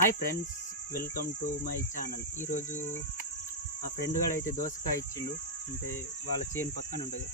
Hi friends, welcome to my channel. ఈరోజు మా friend గారు అయితే దోసకాయ ఇచ్చిండు. అంటే వాళ్ళ చేను పక్కన ఉంటుంది.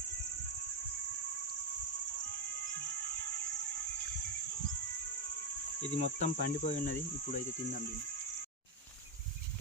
ఇది మొత్తం పండిపోయి ఉన్నది. ఇప్పుడైతే తిందాం దీన్ని.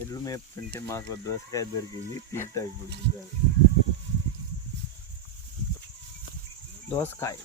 ఎల్లు మేపుతుంటే మాకు దోసకాయ దొరికింది, తింటా ఇప్పుడు. దోసకాయ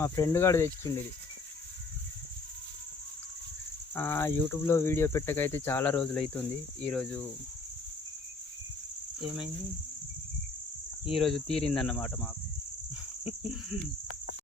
మా ఫ్రెండ్ గారు తెచ్చిండు. ఇది యూట్యూబ్లో వీడియో పెట్టకైతే చాలా రోజులు అవుతుంది. ఈరోజు ఏమైంది, ఈరోజు తీరిందన్నమాట మాకు.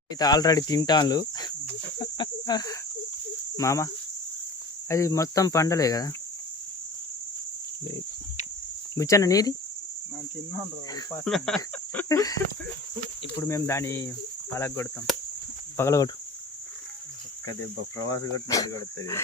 అయితే ఆల్రెడీ తింటాను మామ. అది మొత్తం పండలే కదా. లేదు బుచ్చన్న నీది. ఇప్పుడు మేము దాన్ని పగలగొడతాం. పగలగొట్టు ప్రవాస కొట్టినట్టు కొడుతుంది.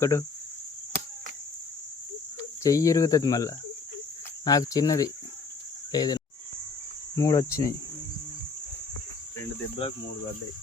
కొట్టు. చెయ్యి ఇరుగుతుంది మళ్ళా. నాకు చిన్నది లేదు, 3 వచ్చినాయి. 2 దెబ్బలకు 3 పడ్డాయి.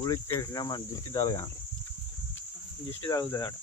ఊడిచ్చేసినా మన దిష్టి తలగా దిష్టి తగులుతుంది ఆడ.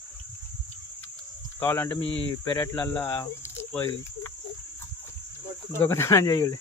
కావాలంటే మీ పెరట్లల్లా పోయి దొంగతనం చేయాలి.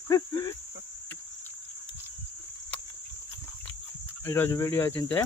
ఈరోజు వీడియో అయితే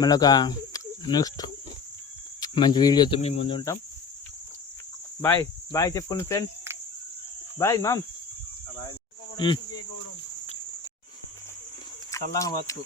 మళ్ళీ ఒక నెక్స్ట్ మంచి వీడియోతో మీ ముందు ఉంటాం. బాయ్ బాయ్ చెప్పండి ఫ్రెండ్స్. Bye mom. చల్లగా బతుకు.